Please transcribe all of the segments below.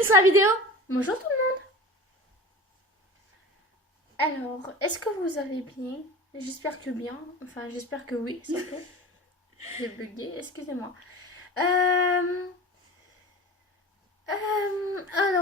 bienvenue sur la vidéo. Bonjour tout le monde. Alors, est-ce que vous allez bien? J'espère que bien. Enfin, j'espère que oui, ça fait. J'ai bugué, excusez-moi. Alors,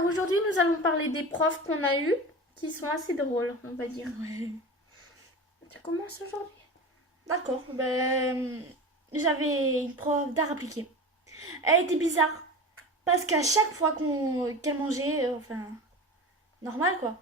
aujourd'hui, nous allons parler des profs qu'on a eus, qui sont assez drôles, on va dire. Ouais. Tu commences aujourd'hui? D'accord, j'avais une prof d'art appliqué. Elle était bizarre, parce qu'à chaque fois qu'elle mangeait, normal quoi,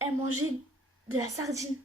elle mangeait de la sardine.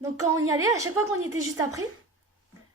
Donc quand on y allait, à chaque fois qu'on y était juste après,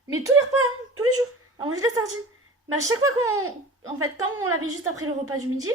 mais tous les repas, tous les jours, elle mangeait de la sardine. Mais à chaque fois quand on l'avait juste après le repas du midi,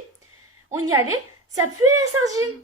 on y allait, ça puait la sardine.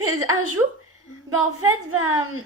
Et un jour,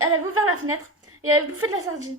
elle avait ouvert la fenêtre et elle avait bouffé de la sardine.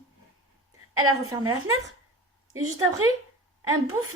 Elle a refermé la fenêtre et juste après, elle bouffe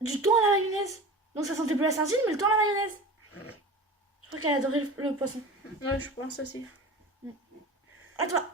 du thon à la mayonnaise. Donc ça sentait plus la sardine, mais le thon à la mayonnaise. Je crois qu'elle adorait le poisson. Ouais, je pense aussi. À toi.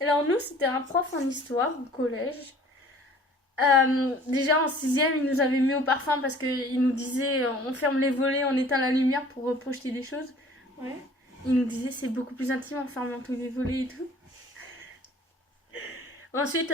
Alors nous, c'était un prof en histoire au collège. Déjà en 6ème, il nous avait mis au parfum parce qu'il nous disait on ferme les volets, on éteint la lumière pour projeter des choses. Ouais. Il nous disait c'est beaucoup plus intime en fermant tous les volets et tout. Ensuite,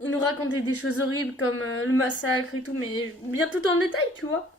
il nous racontait des choses horribles comme le massacre et tout, mais bien tout en détail, tu vois.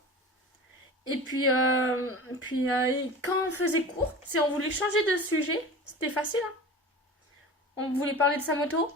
Et puis quand on faisait cours, si on voulait changer de sujet, c'était facile. Hein. On voulait parler de sa moto,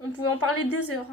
on pouvait en parler des heures.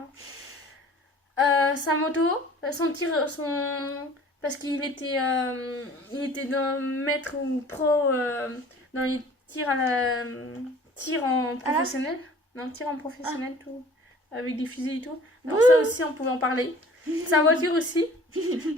Hein. Sa moto, son tir, parce qu'il était, maître ou pro dans les tirs tir en professionnel. Non, tir en professionnel, tout. Avec des fusils et tout. Alors ça aussi, on pouvait en parler. Sa voiture aussi.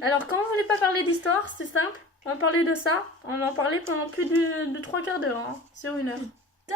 Alors quand on voulait pas parler d'histoire, c'est simple. On parlait de ça. On en parlait pendant plus de 3 quarts d'heure. Hein, sur 1 heure. Putain.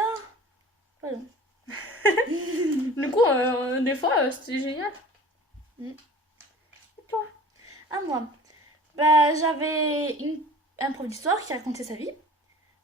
Pardon. Du coup, des fois, c'était génial. Et toi? À moi. J'avais un prof d'histoire qui racontait sa vie.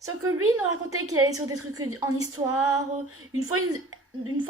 Sauf que lui, il nous racontait qu'il allait sur des trucs en histoire. Une fois,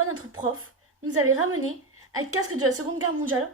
notre prof nous avait ramené un casque de la Seconde Guerre mondiale.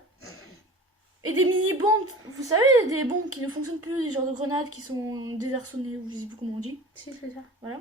Et des mini-bombes. Vous savez, des bombes qui ne fonctionnent plus, des genres de grenades qui sont désarçonnées, ou je sais plus comment on dit. Si, c'est ça. Voilà.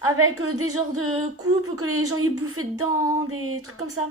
Avec des genres de coupes que les gens y bouffaient dedans, des trucs comme ça.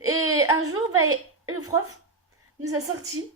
Et un jour, le prof nous a sorti.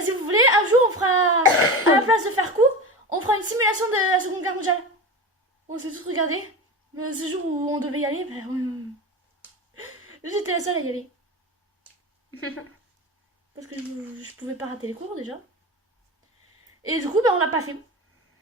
Si vous voulez, un jour, on fera, à la place de faire cours, on fera une simulation de la Seconde Guerre mondiale. On s'est tous regardés. Mais ce jour où on devait y aller, j'étais la seule à y aller. Parce que je pouvais pas rater les cours déjà. Et du coup, on l'a pas fait.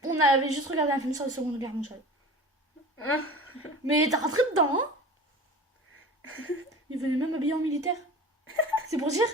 On avait juste regardé un film sur la Seconde Guerre mondiale. Mais t'as rentré dedans, hein? Il venait même habillé en militaire. C'est pour dire.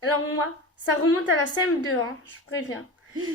Alors moi, ça remonte à la CM2, hein, je préviens.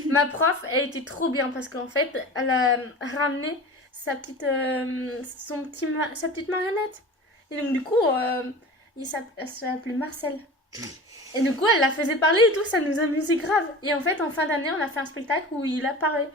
Ma prof, elle était trop bien parce qu'en fait, elle a ramené sa petite marionnette. Et donc du coup, elle s'appelait Marcel. Et du coup, elle la faisait parler et tout, ça nous amusait grave. Et en fait, en fin d'année, on a fait un spectacle où il apparaît.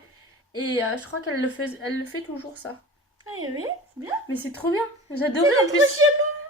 Et je crois qu'elle le fait toujours, ça. Ah oui, c'est bien. Mais c'est trop bien. J'adorais en plus.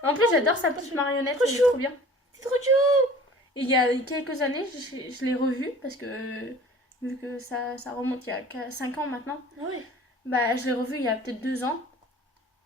En plus, j'adore sa petite marionnette, elle est trop bien. C'est trop chou. Et il y a quelques années, je l'ai revue parce que vu que ça remonte il y a 5 ans maintenant. Oui. Je l'ai revue il y a peut-être 2 ans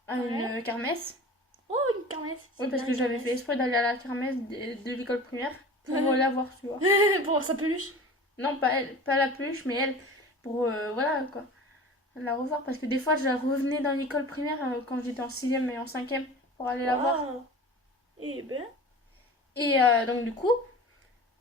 à une kermesse. Oh, une kermesse. Oui, parce que j'avais fait exprès d'aller à la kermesse de l'école primaire pour la voir, tu vois. Pour voir sa peluche. Non, pas elle, pas la peluche, mais elle, pour voilà quoi. La revoir parce que des fois je la revenais dans l'école primaire quand j'étais en 6ème et en 5ème pour aller la voir. Et Et donc du coup,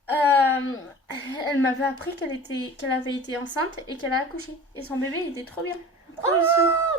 elle m'avait appris qu'elle avait été enceinte et qu'elle a accouché. Et son bébé il était trop bien.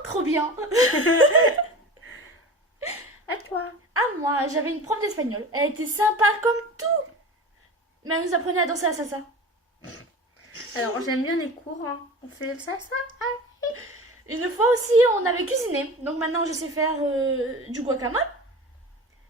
Trop bien. À toi. À moi, j'avais une prof d'espagnol. Elle était sympa comme tout. Mais elle nous apprenait à danser la salsa. Alors j'aime bien les cours, hein. On fait le salsa. Une fois aussi, on avait cuisiné. Donc maintenant, je sais faire du guacamole.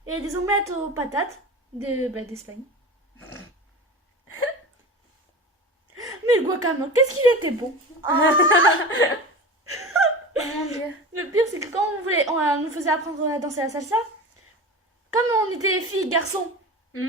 Et des omelettes aux patates d'Espagne. Mais le guacamole, qu'est-ce qu'il était bon. Mon Dieu. Le pire, c'est que quand on nous faisait apprendre à danser la salsa, comme on était filles, garçons, Eh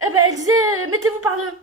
ben, elle disait mettez-vous par deux.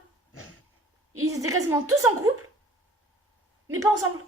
Ils étaient quasiment tous en couple, mais pas ensemble.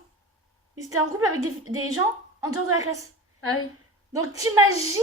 Ils étaient en couple avec des gens en dehors de la classe. Ah oui. Donc t'imagines.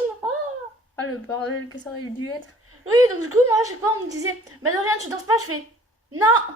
Ah, le bordel que ça aurait dû être. Oui, donc du coup, moi, à chaque fois, on me disait bah Dorian, tu danses pas? Je fais non.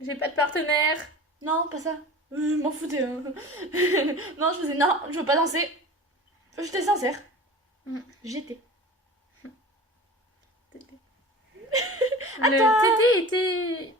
J'ai pas de partenaire. Non, pas ça. M'en foutais. Hein. Non, je faisais non, je veux pas danser. J'étais sincère. J'étais. Le tété était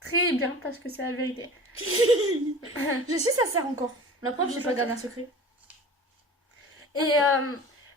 très bien parce que c'est la vérité. Je suis sincère encore. La preuve, j'ai pas gardé un secret. Et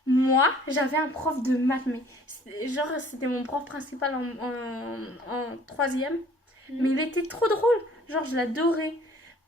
moi, j'avais un prof de maths, mais c'était mon prof principal en troisième. Mais il était trop drôle. Genre, je l'adorais.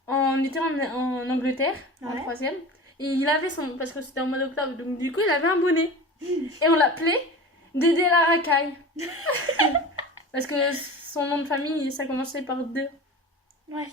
On était en Angleterre, en troisième. Et il avait parce que c'était en mois d'octobre, donc du coup, il avait un bonnet. Et on l'appelait Dédé la racaille. Parce que son nom de famille, ça commençait par 2. Ouais.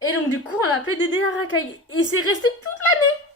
Et donc, du coup, on l'appelait Dédé la racaille. Et c'est resté toute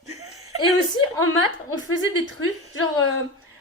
l'année. Et aussi, en maths, on faisait des trucs, genre,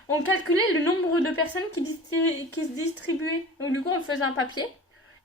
on calculait le nombre de personnes qui se distribuaient. Donc, du coup, on faisait un papier.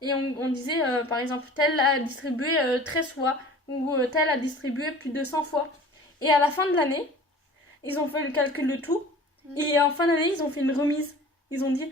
Et on disait, par exemple, tel a distribué 13 fois. Ou tel a distribué plus de 100 fois. Et à la fin de l'année, ils ont fait le calcul de tout. Et en fin d'année, ils ont fait une remise. Ils ont dit,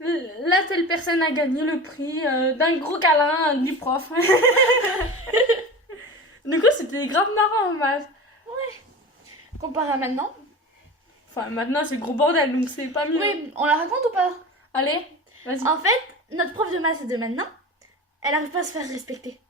là, telle personne a gagné le prix d'un gros câlin du prof. Du coup, c'était grave marrant en maths. Ouais. Comparé à maintenant. Enfin, maintenant, c'est gros bordel, donc c'est pas mieux. Oui, on la raconte ou pas? Allez, vas-y. En fait, notre prof de maths de maintenant, elle arrive pas à se faire respecter.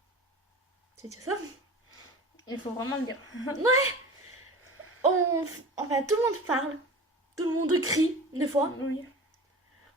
Tu sais ça? Il faut vraiment le dire. Ouais. Enfin, tout le monde parle. Tout le monde crie, des fois. Oui.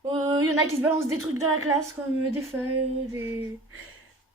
Y en a qui se balancent des trucs dans la classe, comme des feuilles, des...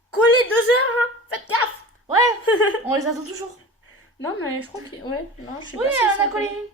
Collez 2 heures, hein. Faites gaffe. Ouais, on les attend toujours. Non, mais je crois que... Ouais, non, je sais Oui, pas si elle en ça a collé une.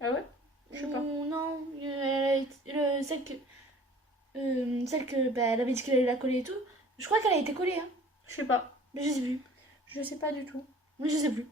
Ah ouais? Je sais pas. Non, celle que elle avait dit qu'elle allait la coller et tout. Je crois qu'elle a été collée, hein. Je sais pas. Mais je sais plus. Je sais pas du tout. Mais je sais plus.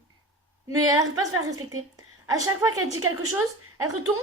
Mais elle arrive pas à se faire respecter. À chaque fois qu'elle dit quelque chose, elle retombe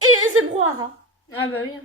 et c'est brouhaha. Ah bah oui.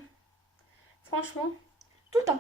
Franchement. Tout le temps.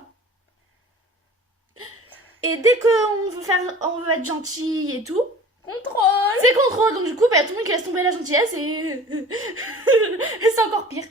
Et dès on veut être gentil et tout, Contrôle. c'est contrôle. Donc du coup, bah, tout le monde qui laisse tomber la gentillesse et c'est encore pire.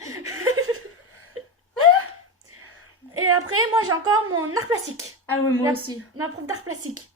Et après, moi j'ai encore mon art plastique. Ah ouais, moi aussi. Ma prof d'art plastique.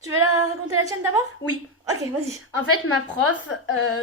Tu veux la raconter la tienne d'abord? Oui. Ok, vas-y. En fait, ma prof,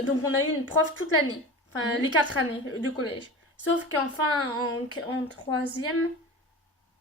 donc on a eu une prof toute l'année. Enfin, les 4 années de collège. Sauf qu'enfin, en troisième,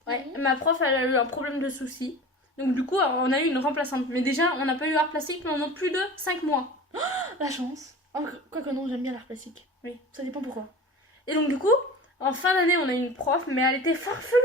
ouais, ma prof, elle a eu un problème de soucis. Donc du coup, on a eu une remplaçante. Mais déjà, on n'a pas eu art plastique pendant plus de 5 mois. La chance. Oh, quoique non, j'aime bien l'art plastique. Oui. Ça dépend pourquoi. Et donc du coup, en fin d'année, on a eu une prof, mais elle était farfelue.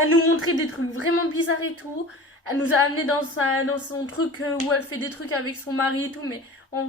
Elle nous montrait des trucs vraiment bizarres et tout. Elle nous a amené dans son truc où elle fait des trucs avec son mari et tout. Mais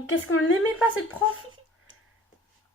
qu'est-ce qu'on l'aimait pas, cette prof.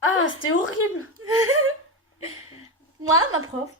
Ah, c'était horrible. Moi, ma prof,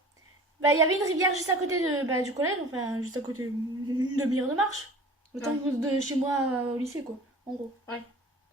bah il y avait une rivière juste à côté du collège, enfin juste à côté une demi-heure de marche. Le temps de chez moi au lycée, quoi. En gros, ouais.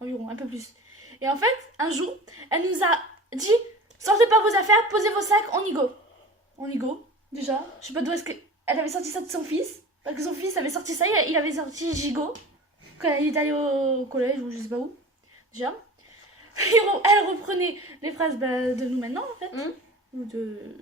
Environ, un peu plus. Et en fait, un jour, elle nous a dit sortez pas vos affaires, posez vos sacs, on y go. On y go, déjà. Je sais pas d'où est-ce que. Elle avait sorti ça de son fils. Parce que son fils avait sorti ça, il avait sorti Gigot. Quand il est allé au collège ou je sais pas où. Déjà. Elle reprenait les phrases de nous maintenant, en fait. Ou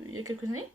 il y a quelques années.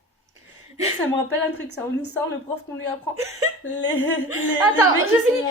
Ça me rappelle un truc, ça. On nous sort le prof qu'on lui apprend. Attends, les mecs je finis.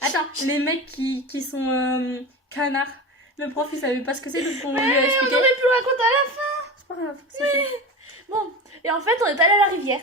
Attends, les mecs qui sont canards. Le prof, il savait pas ce que c'est, donc on lui a expliqué. On aurait pu le raconter à la fin. C'est pas grave, c'est fait. Bon, et en fait, on est allé à la rivière.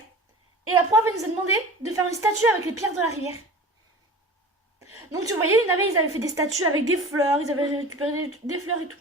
Et la prof, elle nous a demandé de faire une statue avec les pierres de la rivière. Donc tu voyais, ils avaient fait des statues avec des fleurs, ils avaient récupéré des fleurs et tout.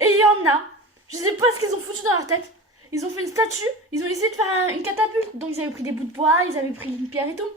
Et il y en a, je sais pas ce qu'ils ont foutu dans leur tête. Ils ont fait une statue, ils ont essayé de faire une catapulte. Donc ils avaient pris des bouts de bois, ils avaient pris une pierre et tout.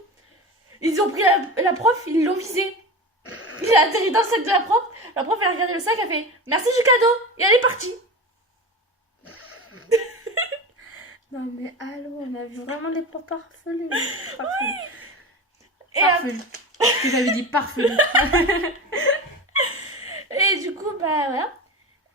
Ils ont pris la prof, ils l'ont visé. Il a atterri dans le sac de la prof. La prof, elle a regardé le sac, elle a fait merci du cadeau. Et elle est partie. Non mais allô, on a vu vraiment des profs parfelus. Oui. Et parfelus. J'avais dit parfelus. Et du coup, bah voilà.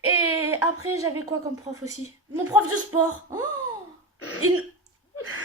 Et après, j'avais quoi comme prof aussi? Mon prof de sport. Oh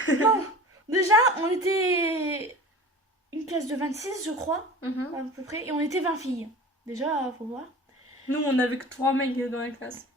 non, déjà, on était une classe de 26, je crois, à peu près, et on était 20 filles. Déjà, faut voir. Nous, on avait que 3 mecs dans la classe.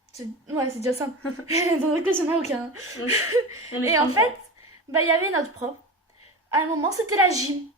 Ouais, c'est déjà ça. Dans la classe, il n'y en a aucun. Et en fait, il y avait notre prof. À un moment, c'était la gym.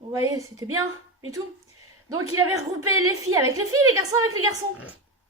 Vous voyez, c'était bien et tout. Donc, il avait regroupé les filles avec les filles, les garçons avec les garçons.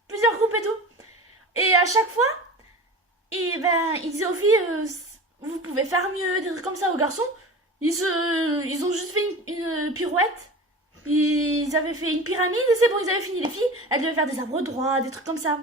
Plusieurs groupes et tout. Et à chaque fois, il disait aux filles, vous pouvez faire mieux, des trucs comme ça. Aux garçons, ils ont juste fait une pirouette. Ils avaient fait une pyramide et c'est bon, ils avaient fini. Les filles, elles devaient faire des arbres droits, des trucs comme ça.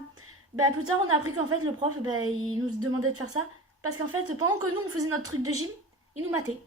Plus tard, on a appris qu'en fait, le prof, il nous demandait de faire ça. Parce qu'en fait, pendant que nous, on faisait notre truc de gym, il nous matait.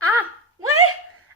Ah ouais.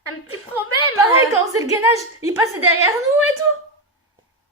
Un petit problème. Pareil, quand on faisait le gainage, il passait derrière nous et tout.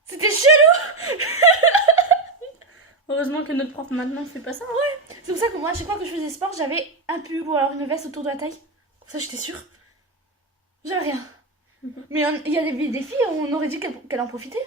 C'était chelou. Heureusement que notre prof maintenant fait pas ça. Ouais. C'est pour ça que moi, à chaque fois que je faisais sport, j'avais un pull ou alors une veste autour de la taille. Comme ça, j'étais sûre. J'avais rien. Mais il y a des filles, on aurait dit qu'elle en profitait.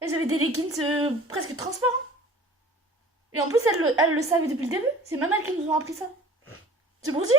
Elles avaient des leggings presque transparents. Et en plus, elles le savaient depuis le début. C'est même elles qui nous ont appris ça. C'est pour dire.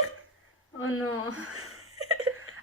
Oh non.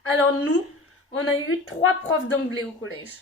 Alors nous, on a eu 3 profs d'anglais au collège.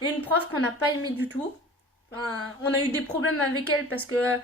Et une prof qu'on n'a pas aimée du tout. On a eu des problèmes avec elle parce que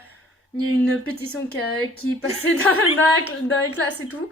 il y a une pétition qui passait dans la classe et tout.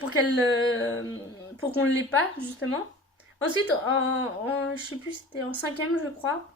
Pour qu'on ne l'ait pas, justement. Ensuite, je sais plus, c'était en 5e, je crois.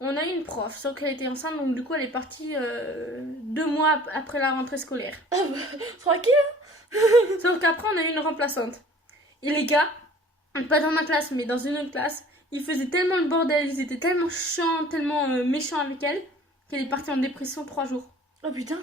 On a eu une prof, sauf qu'elle était enceinte, donc du coup, elle est partie 2 mois après la rentrée scolaire. Tranquille. Sauf qu'après, on a eu une remplaçante. Et les gars, pas dans ma classe, mais dans une autre classe, ils faisaient tellement le bordel, ils étaient tellement chiants, tellement méchants avec elle, qu'elle est partie en dépression 3 jours. Oh putain.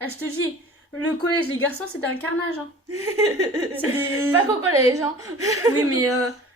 Ah, je te dis, le collège des garçons, c'était un carnage. Hein. Pas qu'au collège, hein. Oui, mais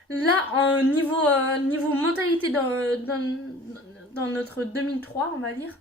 là, niveau mentalité dans notre 2003, on va dire,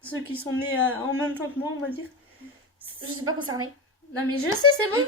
ceux qui sont nés en même temps que moi, on va dire. Je suis pas concernée. Non, mais je sais, c'est bon.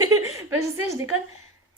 Je sais, je déconne.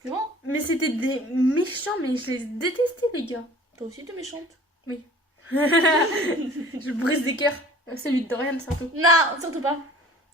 C'est bon. Mais c'était des méchants, mais je les détestais, les gars. Toi aussi, t'es méchante. Oui. Je brise des cœurs. Celui de Dorian, surtout. Non, surtout pas.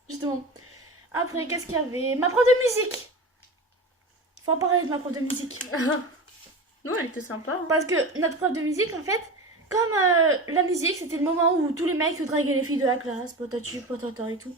Justement. Après, qu'est-ce qu'il y avait? Ma prof de musique. Faut en parler de ma prof de musique. Non, elle était sympa. Hein. Parce que notre prof de musique, en fait, comme la musique, c'était le moment où tous les mecs draguaient les filles de la classe, patatu, patata et tout.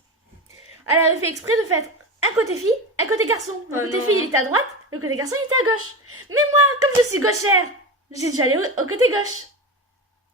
Elle avait fait exprès de faire un côté fille, un côté garçon. Le côté fille, il était à droite, le côté garçon, il était à gauche. Mais moi, comme je suis gauchère, j'ai dû aller au côté gauche.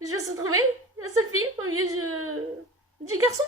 Je me suis retrouvée la seule fille au milieu du garçon.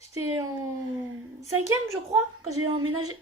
J'étais en 5e, je crois, quand j'ai emménagé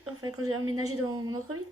dans mon autre ville.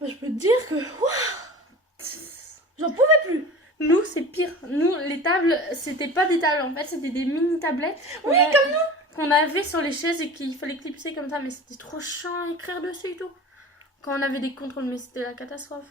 Je peux te dire que j'en pouvais plus. Nous, c'est pire. Nous, les tables, c'était pas des tables, en fait, c'était des mini tablettes. Oui, comme nous. Qu'on avait sur les chaises et qu'il fallait clipser comme ça, mais c'était trop chiant à écrire dessus et tout. Quand on avait des contrôles, mais c'était la catastrophe.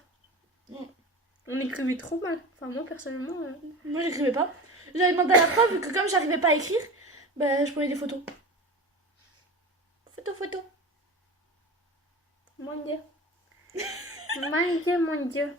On écrivait trop mal. Enfin, moi, personnellement... Moi, j'écrivais pas. J'avais demandé à la prof que comme j'arrivais pas à écrire, je prenais des photos. Photo. Mon Dieu. Mon Dieu.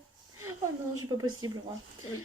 Oh non, c'est pas possible, moi. Oui.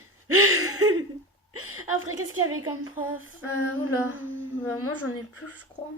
Après, qu'est-ce qu'il y avait comme prof? Oula. Moi, j'en ai plus, je crois.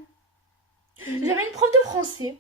J'avais une prof de français.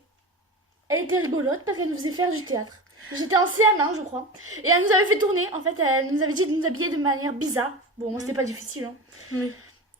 Elle était rigolote parce qu'elle nous faisait faire du théâtre. J'étais en CM1, je crois. Et elle nous avait fait tourner. En fait, elle nous avait dit de nous habiller de manière bizarre. Bon, c'était pas difficile. Hein. Oui.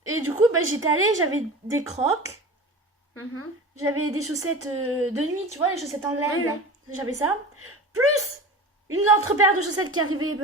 Et du coup, j'étais allée, j'avais des crocs. J'avais des chaussettes de nuit, tu vois, les chaussettes en laine. Oui. J'avais ça. Plus une autre paire de chaussettes qui arrivait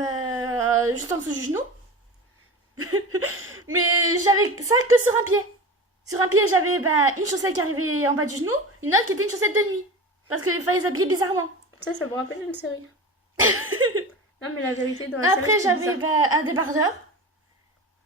juste en dessous du genou. Mais j'avais ça que sur un pied. Sur un pied, j'avais une chaussette qui arrivait en bas du genou, une autre qui était une chaussette de nuit. Parce qu'il fallait s'habiller bizarrement. Ça me rappelle une série. Non, mais la vérité, dans la série. Après, j'avais un débardeur.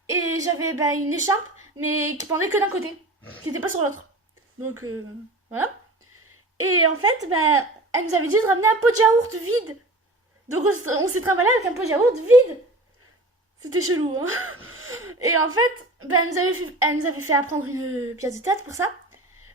Et j'avais une écharpe, mais qui pendait que d'un côté, qui n'était pas sur l'autre. Donc, voilà. Et en fait, elle nous avait dit de ramener un pot de yaourt vide. Donc, on s'est trimballé avec un pot de yaourt vide. C'était chelou, hein. Et en fait, elle nous avait fait apprendre une pièce de théâtre pour ça.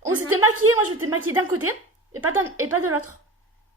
On s'était maquillés, moi je m'étais maquillée d'un côté et pas de l'autre.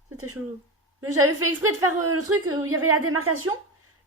C'était chelou. J'avais fait exprès de faire le truc où il y avait la démarcation.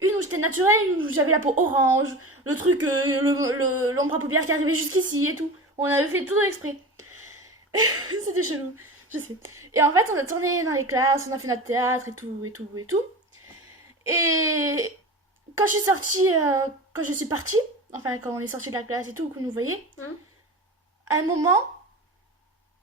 Une où j'étais naturelle, une où j'avais la peau orange, le truc, l'ombre à paupières qui arrivait jusqu'ici et tout. On avait fait tout exprès. C'était chelou, je sais. Et en fait, on a tourné dans les classes, on a fait notre théâtre et tout, et tout, et tout. Et quand je suis sortie, quand je suis partie, enfin quand on est sorti de la classe et tout, que vous nous voyez, à un moment,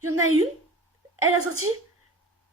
il y en a une, elle a sorti,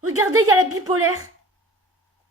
regardez, il y a la bipolaire.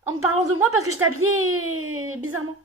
En me parlant de moi parce que j'étais habillée bizarrement.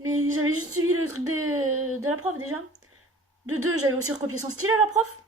Mais j'avais juste suivi le truc de la prof déjà. De deux, j'avais aussi recopié son style à la prof.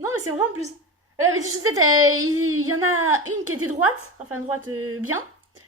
Non mais c'est vrai en plus. Elle avait dit chaussettes, il y en a une qui était droite, enfin droite bien,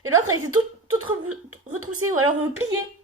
et l'autre elle était toute retroussée ou alors pliée.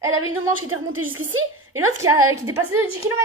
Elle avait une manche qui était remontée jusqu'ici, et l'autre qui dépassait de 10 km.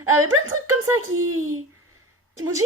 Elle avait plein de trucs comme ça qui m'ont dit,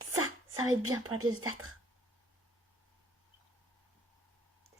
ça va être bien pour la pièce de théâtre.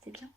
C'était bien.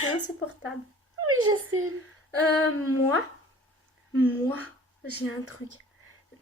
C'est insupportable. Oui, je sais. Moi, j'ai un truc.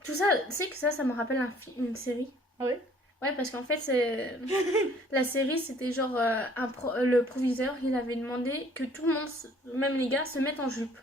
Tout ça, tu sais que ça me rappelle une série. Ah ouais? Ouais, parce qu'en fait, la série, c'était genre le proviseur, il avait demandé que tout le monde, même les gars, se mettent en jupe.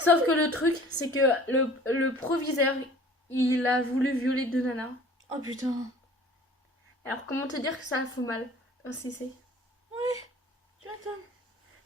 Sauf que le truc, c'est que le proviseur, il a voulu violer deux nanas. Oh putain. Alors, comment te dire que ça fout mal? Si, c'est. Ouais, tu m'étonnes.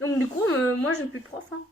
Donc, du coup, moi, j'ai plus de prof. Hein.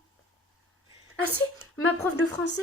Ah si, ma prof de français.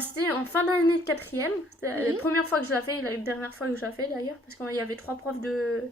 C'était en fin d'année de 4ème. C'était la première fois que je l'ai fait et la dernière fois que je l'ai fait d'ailleurs. Parce qu'il y avait 3 profs de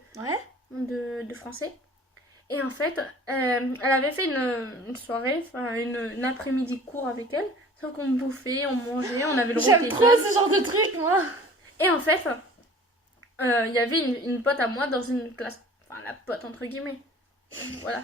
français. Et en fait, elle avait fait une soirée, une après-midi cours avec elle. Sauf qu'on bouffait, on mangeait, on avait le J'aime trop ce genre de truc, moi. Et en fait, il y avait une pote à moi dans une classe. Enfin, la pote entre guillemets. Voilà.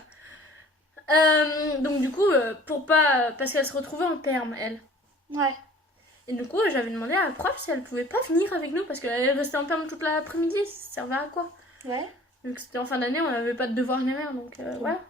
Donc du coup, parce qu'elle se retrouvait en perme, elle. Ouais. Et du coup, j'avais demandé à la prof si elle pouvait pas venir avec nous parce qu'elle restait en perme toute l'après-midi. Ça servait à quoi? Ouais. Vu que c'était en fin d'année, on n'avait pas de devoirs ni rien, donc voilà.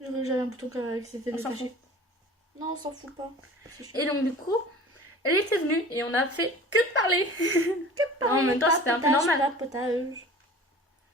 J'avais un bouton qui s'était On s'en détaché. fout. Non, on s'en fout pas. Et donc du coup, elle était venue et on a fait que de parler. En même temps, c'était un peu normal.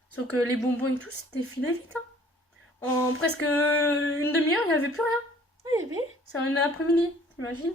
Sauf que les bonbons et tout, c'était filé vite. Hein. En presque une demi-heure, il n'y avait plus rien. Oui, mais... C'est un après-midi, t'imagines?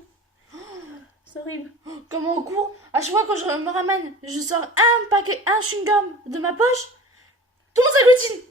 C'est horrible. Comme en cours, à chaque fois quand je me ramène, je sors un chewing-gum de ma poche, tout le monde s'agglutine.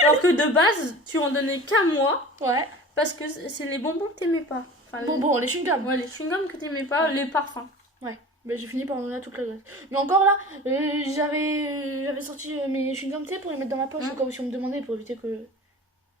Alors que de base, tu en donnais qu'à moi. Ouais. Parce que c'est les bonbons que t'aimais pas. Enfin, Bonbons, les chewing-gums. Ouais, les chewing-gums que t'aimais pas, les parfums. Ouais. Ben, j'ai fini par en donner à toute la classe. Mais encore là, j'avais sorti mes chewing-gums, tu sais, pour les mettre dans ma poche, au cas où si on me demandait, pour éviter que...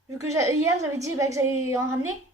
Vu que hier, j'avais dit que j'allais en ramener.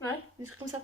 Ouais. Des trucs comme ça.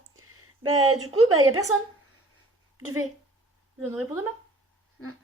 Bah, du coup, y a personne. Je vais. J'en aurai pour demain.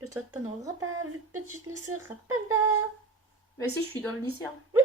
Que toi, t'en auras pas, vu que tu ne seras pas là. Mais si, je suis dans le lycée. Hein. Oui.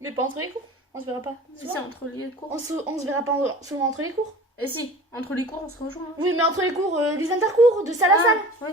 Mais pas entre les cours. On se verra pas. Si, c'est entre les cours. On se verra pas souvent entre les cours. Et si, entre les cours, on se rejoint. Hein. Oui, mais entre les cours, les intercours, de salle à salle. Oui.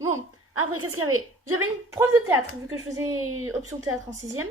Bon, après, qu'est-ce qu'il y avait? J'avais une prof de théâtre, vu que je faisais option théâtre en 6ème.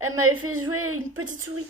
Elle m'avait fait jouer une petite souris.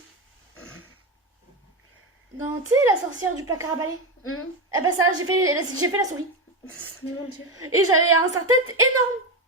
Non, tu sais, la sorcière du placard à balai. Eh ben ça, j'ai fait la souris. Mon Dieu. Et j'avais un serre-tête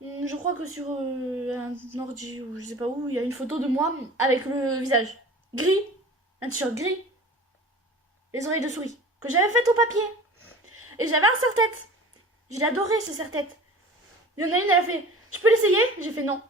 énorme. Je crois que sur un ordi ou je sais pas où, il y a une photo de moi avec le visage gris, un t-shirt gris, les oreilles de souris, que j'avais faites au papier. Et j'avais un serre-tête. Je l'adorais ce serre-tête. Il y en a une, elle a fait, je peux l'essayer? J'ai fait non.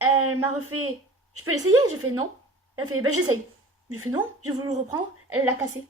Elle m'a refait, je peux l'essayer? J'ai fait non. Elle a fait, j'essaye. J'ai fait non, j'ai voulu le reprendre, elle l'a cassé.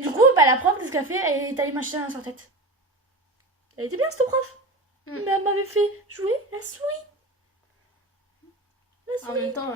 Du coup, la prof, qu'est-ce qu'elle a fait? Elle est allée m'acheter un serre-tête. Elle était bien, cette prof. Mais elle m'avait fait jouer la souris. En même temps,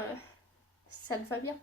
ça le va bien.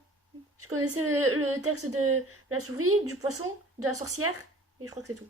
Je connaissais le texte de la souris, du poisson, de la sorcière, et je crois que c'est tout.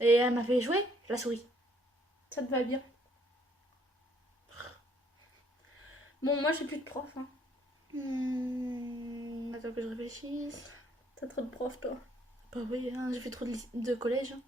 Et elle m'a fait jouer la souris. Ça te va bien. Bon, moi, j'ai plus de prof. Hein. Attends que je réfléchisse. T'as trop de profs, toi. Bah oui, hein, j'ai fait trop de collège. Hein.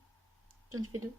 J'en ai fait 2.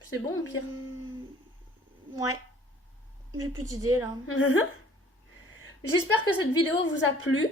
C'est bon ou pire? Ouais. J'ai plus d'idées là. J'espère que cette vidéo vous a plu.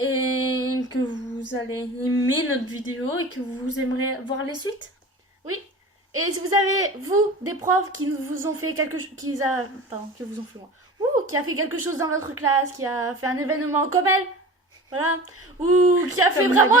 et que vous allez aimer notre vidéo et que vous aimerez voir les suites. Oui. Et si vous avez, vous, des profs qui vous ont fait quelque chose, qui vous ont fait moi. Ou qui a fait quelque chose dans votre classe, qui a fait un événement comme elle. Voilà. Ou qui a fait vraiment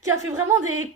qui a fait vraiment des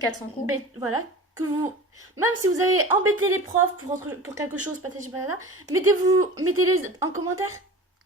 400 coups. Voilà. Que vous, même si vous avez embêté les profs pour quelque chose, patati patata, mettez-les en commentaire.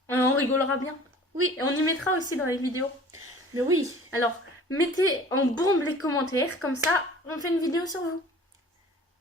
On rigolera bien. Oui, et on y mettra aussi dans les vidéos. Mais oui. Alors, mettez en bombe les commentaires, comme ça, on fait une vidéo sur vous.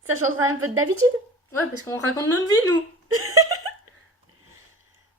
Ça changera un peu d'habitude. Ouais, parce qu'on raconte notre vie, nous.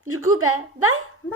Du coup, bye. Bye.